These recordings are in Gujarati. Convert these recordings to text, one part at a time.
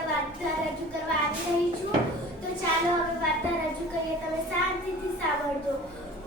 અહીંયા વાર્તા રજૂ કરવા આવી રહી છું. તો ચાલો હવે વાર્તા રજૂ કરીએ. તમે શાંતિથી સાંભળજો.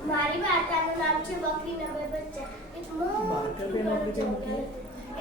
મારી વાર્તાનું નામ છે બકરી ને બે બચ્ચા. એક મોટું જંગલ.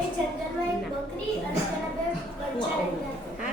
એ જંગલમાં એક બકરી અને તેના બે બચ્ચા રહેતા હતા.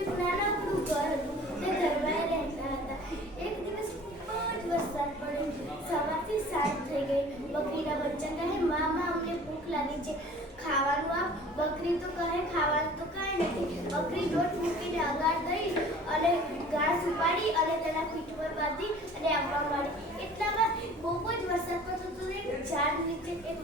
એક નાનકડું ઘર હતું. તે ઘરમાં એ રહેતા હતા. એક દિવસ ખૂબ જ વરસાદ પડ્યો. સવારથી સાંજ થઈ ગઈ. બકરીના બચ્ચા કહે, મામા અમને ભૂખ લાગી છે, ખાવાનું આપ. બકરી તો કહે, ખાવાનું તો કાંઈ નથી. બકરી લોટ મૂકીને અગાર દઈ અને ઘાસ ઉપાડી અને તેના પીઠ પર બાંધી અને આવવા માંડી. એટલામાં બહુ જ વરસાદ પડતો હતો. એક ઝાડ નીચે, એક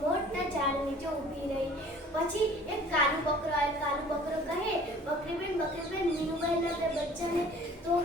મોટા ઝાડ નીચે ઊભી રહી. પછી એક કાલુ બકરો આવ્યો. કાલુ બકરો કહે, બકરીબેન મીનુબાઈના બે બચ્ચાને તો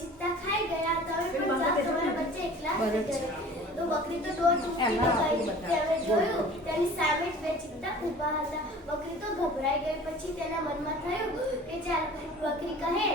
ચિત્તા ખાઈ ગયા, તમે પણ જાઓ, તમારા બચ્ચા એકલા થઈ ગયા. તો બકરી તો દોડ મૂકીને ગઈ. તેમણે જોયું તેની સામે જ બે ચિત્તા ઊભા હતા. બકરી તો ગભરાઈ ગઈ. પછી તેના મનમાં થયું કે ચાલ, બકરી કહે,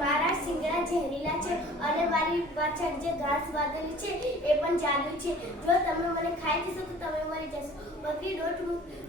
મારા શિંગડા ઝેરીલા છે અને મારી પાછળ જે ઘાસ બાંધેલી છે એ પણ જાદુઈ છે. જો તમે મને ખાઈ જશો તો તમે મરી જશો. બકરી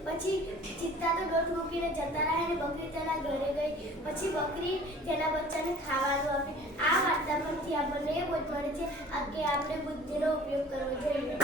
પછી ચિત્તા તો દોટ મૂકીને જતા રહ્યા અને બકરી તેના ઘરે ગઈ. પછી બકરી તેના બચ્ચાને ખાવાનું આપે. આ વાર્તા પરથી આપણને એ બોધ મળે છે કે આપણે બુદ્ધિનો ઉપયોગ કરવો જોઈએ.